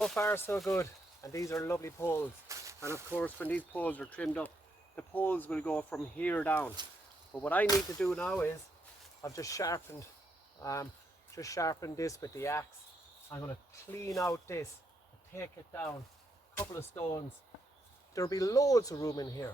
So far so good, and these are lovely poles. And of course when these poles are trimmed up, the poles will go from here down. But what I need to do now is, I've just sharpened this with the axe. I'm going to clean out this, take it down, a couple of stones. There'll be loads of room in here.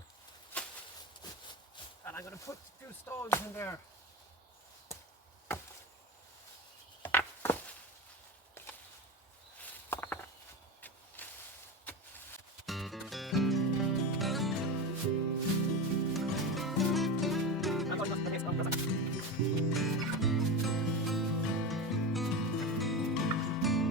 And I'm going to put a few stones in there.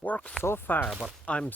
Work so far, but I'm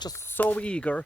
just so eager.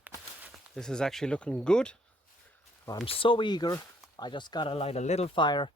This is actually looking good. I'm so eager. I just gotta light a little fire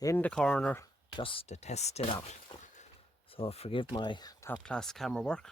in the corner just to test it out. So forgive my top class camera work.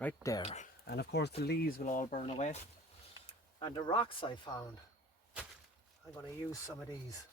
Right there. And of course the leaves will all burn away. And the rocks I found, I'm going to use some of these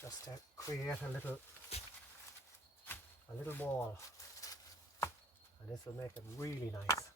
just to create a little wall, and this will make it really nice.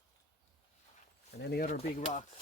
And any other big rocks,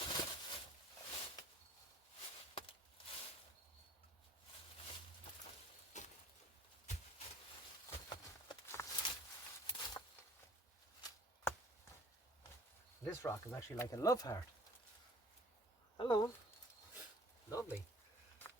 this rock is actually like a love heart. Hello. Lovely.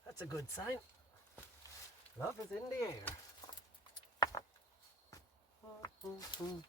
That's a good sign. Love is in the air. And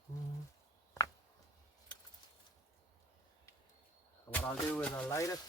what I'll do is I'll light it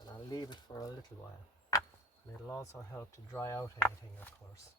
and I'll leave it for a little while. And it'll also help to dry out anything, of course.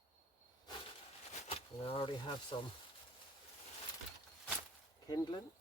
And I already have some kindling.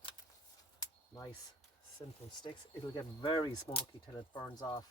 Nice simple sticks. It'll get very smoky till it burns off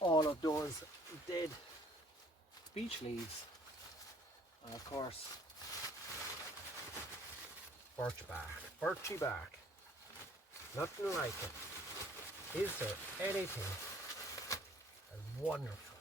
all of those dead beech leaves. And of course, birch bark, birchy bark. Nothing like it. Is there anything as wonderful?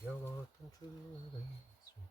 You're walking through the street.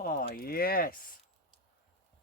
Oh yes,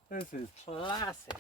this is classic.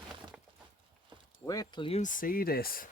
Wait till you see this.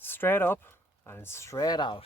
Straight up and straight out.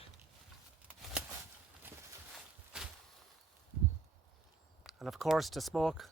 And of course the smoke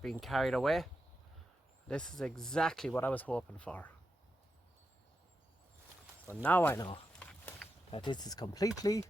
being carried away. This is exactly what I was hoping for. So now I know that this is completely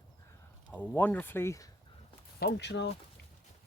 a wonderfully functional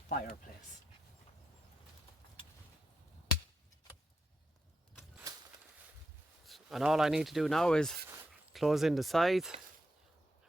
fireplace. And all I need to do now is close in the sides,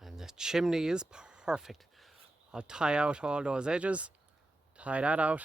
and the chimney is perfect. I'll tie out all those edges, tie that out,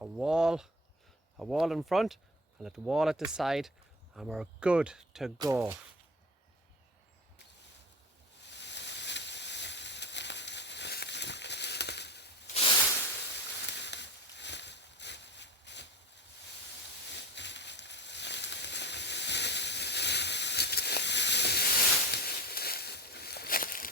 a wall in front, and a wall at the side, and we're good to go.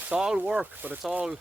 It's all work, but it's all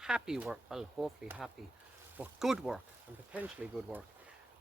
happy work. Well, hopefully happy, but good work, and potentially good work.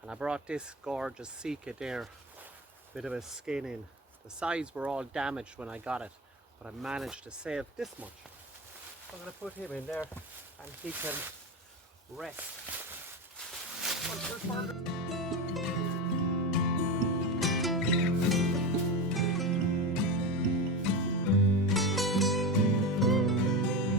And I brought this gorgeous Sika there, bit of a skin in. The sides were all damaged when I got it, but I managed to save this much. I'm going to put him in there, and he can rest.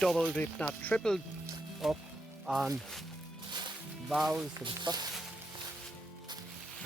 Doubled if not tripled up on boughs and stuff.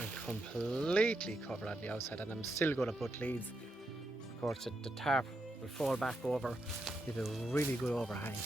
and completely covered on the outside, and I'm still going to put leads. Of course the tarp will fall back over, give a really good overhang.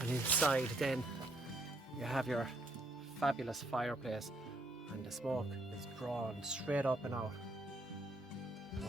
And inside then you have your fabulous fireplace, and the smoke is drawn straight up and out.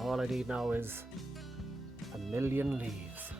All I need now is 1,000,000 leaves,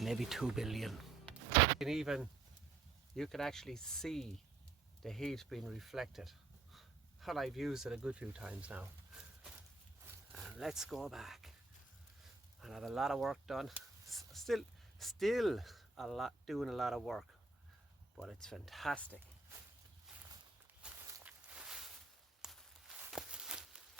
maybe 2 billion. And you can actually see the heat being reflected, and I've used it a good few times now. And let's go back and have a lot of work done. Still doing a lot of work, but it's fantastic.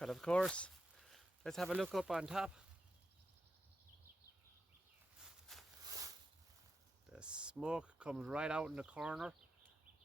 And of course, let's have a look up on top. The smoke comes right out in the corner,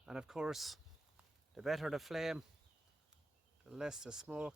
and of course, the better the flame, the less the smoke.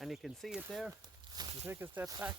And you can see it there. You take a step back.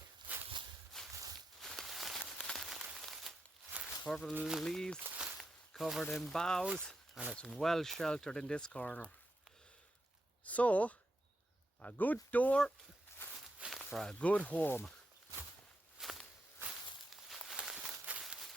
Covered in leaves, covered in boughs, and it's well sheltered in this corner. So, a good door for a good home.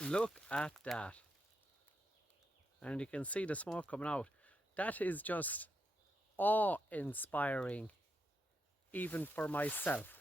Look at that. And you can see the smoke coming out. That is just awe-inspiring, even for myself.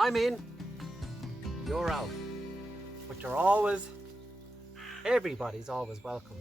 I'm in, you're out. But you're always, everybody's always welcome.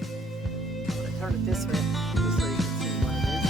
I'm going to turn it this way, just so you can see what it is.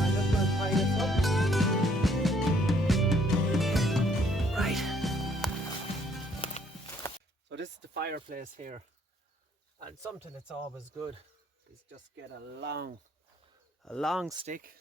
I'm just going to tie this up. Right. So this is the fireplace here, and something that's always good is just get a long stick,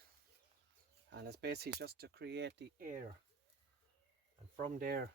and it's basically just to create the air, and from there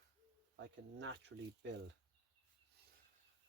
I can naturally build,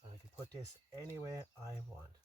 and I can put this any way I want.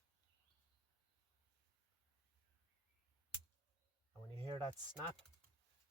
And when you hear that snap,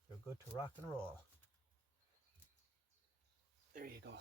you're good to rock and roll. There you go.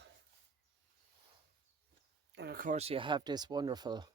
And of course you have this wonderful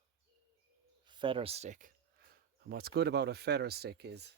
feather stick. And what's good about a feather stick is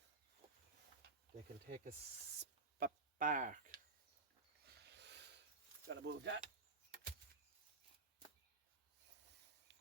they can take a spark. Gotta move that.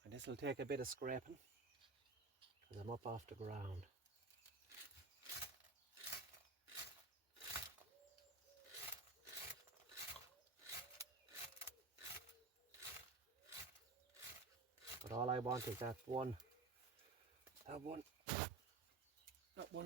And this will take a bit of scraping because I'm up off the ground. But all I want is that one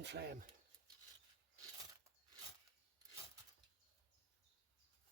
flame.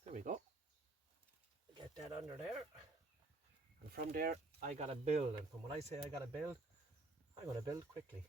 There we go. Get that under there. And from there, I gotta build. And from when I say I gotta build, I'm gonna build quickly.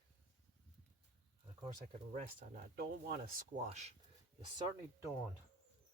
And of course I can rest on that. I don't want to squash. You certainly don't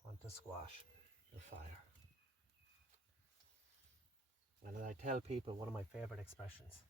want to squash your fire. And I tell people, one of my favorite expressions,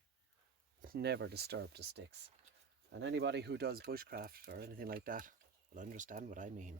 never disturb the sticks. And anybody who does bushcraft or anything like that will understand what I mean.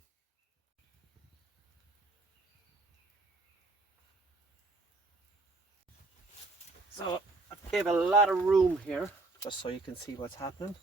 So I gave a lot of room here, just so you can see what's happening.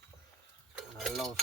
And I love.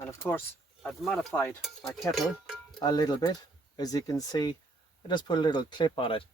And of course, I've modified my kettle a little bit. As you can see, I just put a little clip on it,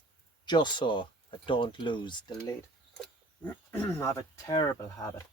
just so I don't lose the lid. I have a terrible habit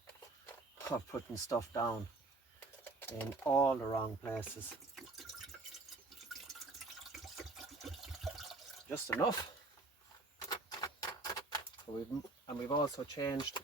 of putting stuff down in all the wrong places. Just enough. So we've also changed,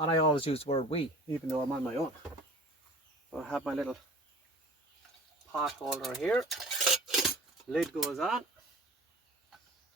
and I always use the word we, even though I'm on my own. So I have my little pot holder here. Lid goes on.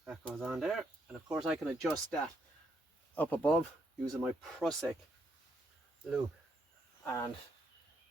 That goes on there. And of course I can adjust that up above using my Prusik loop. And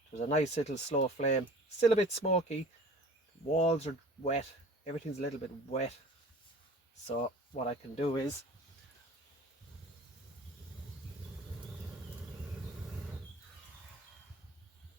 there's a nice little slow flame. Still a bit smoky. Walls are wet. Everything's a little bit wet. So what I can do is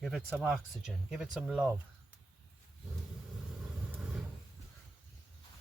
give it some oxygen, give it some love.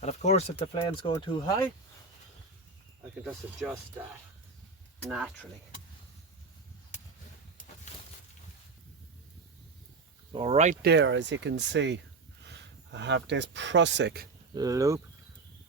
And of course, if the flames go too high, I can just adjust that naturally. So right there, as you can see, I have this Prusik loop,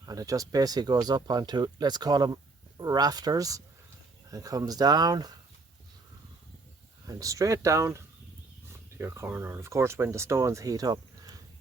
and it just basically goes up onto, let's call them rafters, and comes down and straight down to your corner. And of course, when the stones heat up,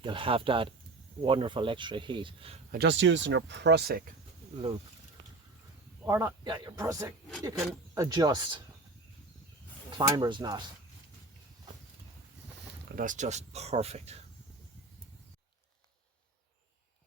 you'll have that wonderful extra heat. And just using your Prusik loop, or not, yeah, your Prusik, you can adjust. Climber's knot. And that's just perfect.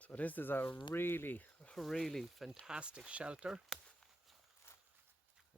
So this is a really, really fantastic shelter.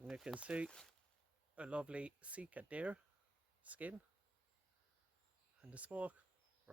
And you can see a lovely Sika deer skin. And the smoke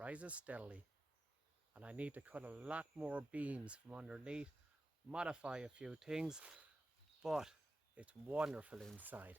rises steadily. And I need to cut a lot more beams from underneath, modify a few things, but it's wonderful inside.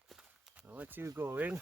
Now once you go in,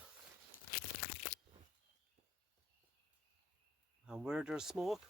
and where there's smoke,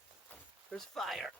there's fire.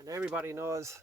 And everybody knows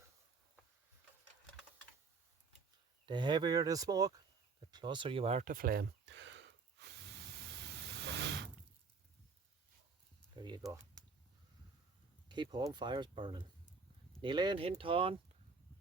the heavier the smoke, the closer you are to flame. There you go. Keep home fires burning. Níl hint on,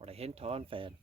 or the hint on fan.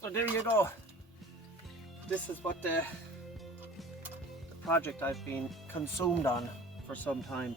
So there you go. This is what the project I've been consumed on for some time.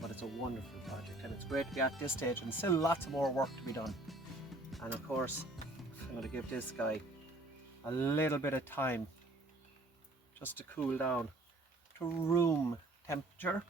But it's a wonderful project, and it's great to be at this stage, and still lots more work to be done. And of course, I'm going to give this guy a little bit of time just to cool down to room temperature,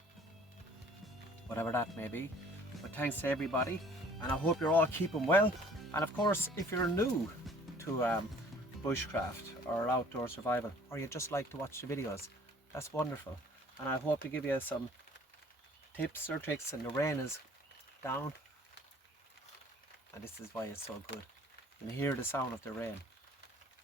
whatever that may be. But thanks to everybody, and I hope you're all keeping well. And of course, if you're new to bushcraft or outdoor survival, or you just like to watch the videos, that's wonderful. And I hope to give you some tips or tricks. And the rain is down, and this is why it's so good. You can hear the sound of the rain,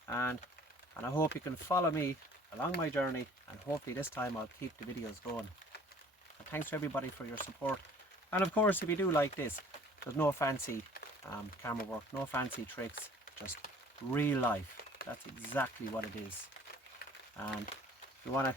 and I hope you can follow me along my journey, and hopefully this time I'll keep the videos going. And thanks to everybody for your support. And of course, if you do like this, there's no fancy camera work, no fancy tricks, just real life. That's exactly what it is. And if you want to,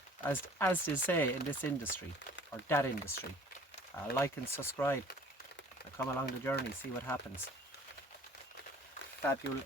as they say in this industry or that industry, like and subscribe and come along the journey, see what happens. Fabulous.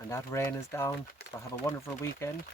And that rain is down, so have a wonderful weekend.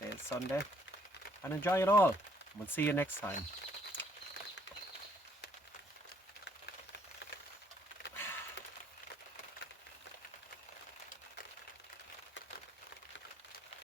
It's Sunday, and enjoy it all. We'll see you next time.